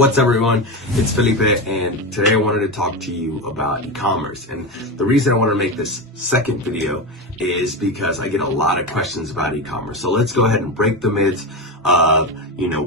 What's up, everyone? It's Felipe, and today I wanted to talk to you about e-commerce. And the reason I want to make this second video is because I get a lot of questions about e-commerce. So let's go ahead and break the myths of,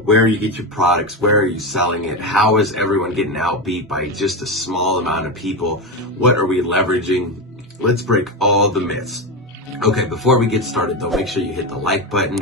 where you get your products, where are you selling it, how is everyone getting outbeat by just a small amount of people, what are we leveraging? Let's break all the myths. Okay, before we get started though, make sure you hit the like button,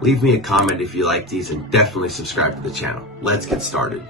leave me a comment if you like these, and definitely subscribe to the channel. Let's get started.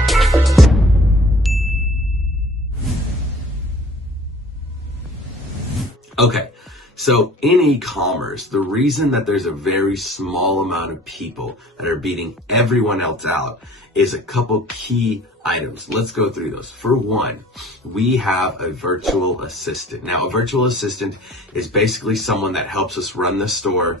Okay, so in e-commerce, the reason that there's a very small amount of people that are beating everyone else out is a couple key items. Let's go through those. For one, we have a virtual assistant. Now, a virtual assistant is basically someone that helps us run the store,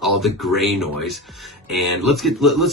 all the gray noise. And let's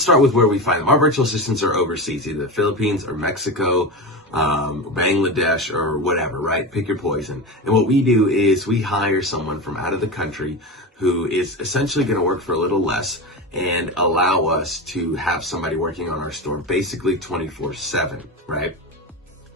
start with where we find them. Our virtual assistants are overseas, either the Philippines or Mexico, Bangladesh or whatever, right? Pick your poison. And what we do is we hire someone from out of the country who is essentially going to work for a little less and allow us to have somebody working on our store basically 24/7, right?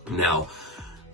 Now,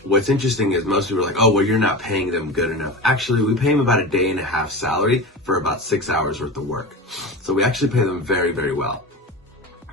what's interesting is most people are like, oh, well, you're not paying them good enough. Actually, we pay them about a day and a half salary for about 6 hours worth of work. So we actually pay them very, very well.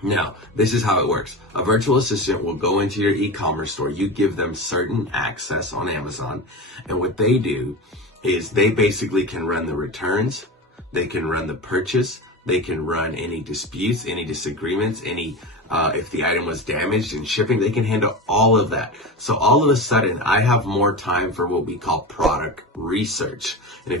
Now, this is how it works. A virtual assistant will go into your e-commerce store. You give them certain access on Amazon. And what they do is they basically can run the returns. They can run the purchase. They can run any disputes, any disagreements, if the item was damaged in shipping, they can handle all of that. So all of a sudden, I have more time for what we call product research. And if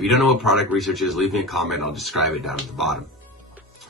you don't know what product research is, leave me a comment. I'll describe it down at the bottom.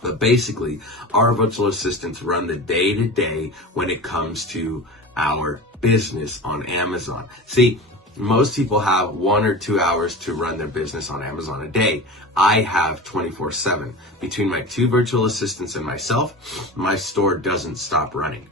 But basically, our virtual assistants run the day-to-day when it comes to our business on Amazon. See, most people have 1 or 2 hours to run their business on Amazon a day. I have 24/7. Between my 2 virtual assistants and myself, my store doesn't stop running.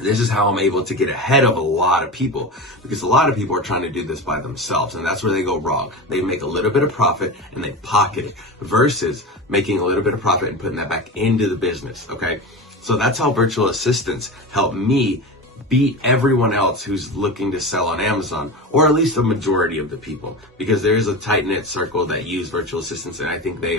This is how I'm able to get ahead of a lot of people, because a lot of people are trying to do this by themselves, and that's where they go wrong. They make a little bit of profit and they pocket it versus making a little bit of profit and putting that back into the business, okay? So that's how virtual assistants help me beat everyone else who's looking to sell on Amazon, or at least a majority of the people, because there is a tight-knit circle that use virtual assistants, and I think they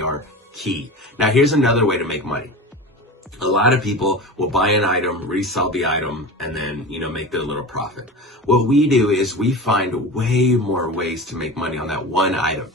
are key. Now, here's another way to make money. A lot of people will buy an item, resell the item, and then, make their little profit. What we do is we find way more ways to make money on that one item.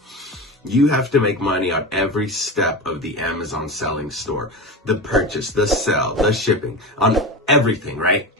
You have to make money on every step of the Amazon selling store. The purchase, the sell, the shipping, on everything, right?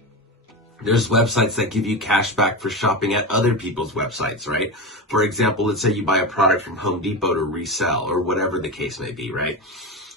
There's websites that give you cash back for shopping at other people's websites, right? For example, let's say you buy a product from Home Depot to resell, or whatever the case may be, right?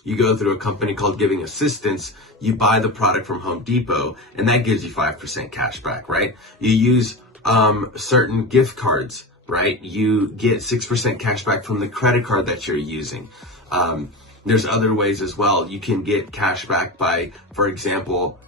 You go through a company called Giving Assistance, you buy the product from Home Depot, and that gives you 5% cash back, right? You use certain gift cards, right? You get 6% cash back from the credit card that you're using. There's other ways as well. You can get cash back by, for example,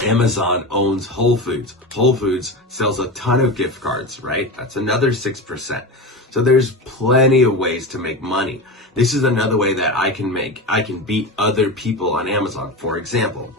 Amazon owns Whole Foods. Whole Foods sells a ton of gift cards, right? That's another 6%. So there's plenty of ways to make money. This is another way that I can beat other people on Amazon. For example,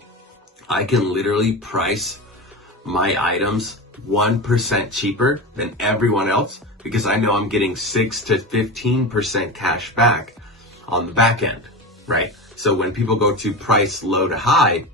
I can literally price my items 1% cheaper than everyone else because I know I'm getting 6 to 15% cash back on the back end, right? So when people go to price low to high,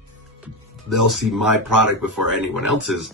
they'll see my product before anyone else's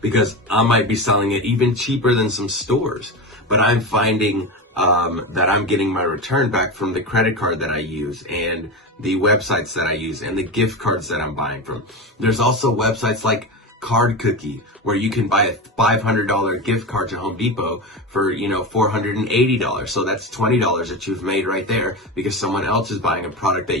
because I might be selling it even cheaper than some stores. But I'm finding that I'm getting my return back from the credit card that I use and the websites that I use and the gift cards that I'm buying from. There's also websites like Card Cookie where you can buy a $500 gift card to Home Depot for, $480. So that's $20 that you've made right there because someone else is buying a product that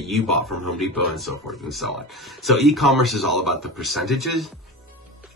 you bought from Home Depot, and so forth and so on. So e-commerce is all about the percentages.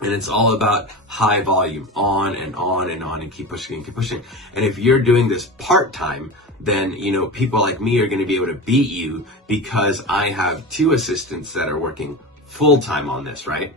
And it's all about high volume, on and on and on, and keep pushing and keep pushing. And if you're doing this part-time, then, you know, people like me are going to be able to beat you because I have 2 assistants that are working full time on this, right?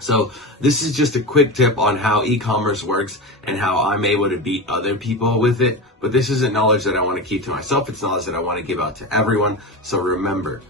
So this is just a quick tip on how e-commerce works and how I'm able to beat other people with it. But this isn't knowledge that I want to keep to myself. It's knowledge that I want to give out to everyone. So remember,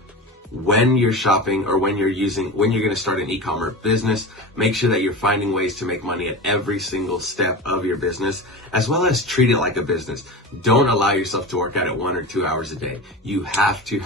when you're shopping or when you're going to start an e-commerce business, make sure that you're finding ways to make money at every single step of your business, as well as treat it like a business. Don't allow yourself to work at it 1 or 2 hours a day. You have to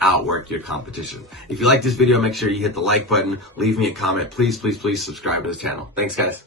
outwork your competition. If you like this video, make sure you hit the like button, leave me a comment. Please subscribe to this channel. Thanks, guys.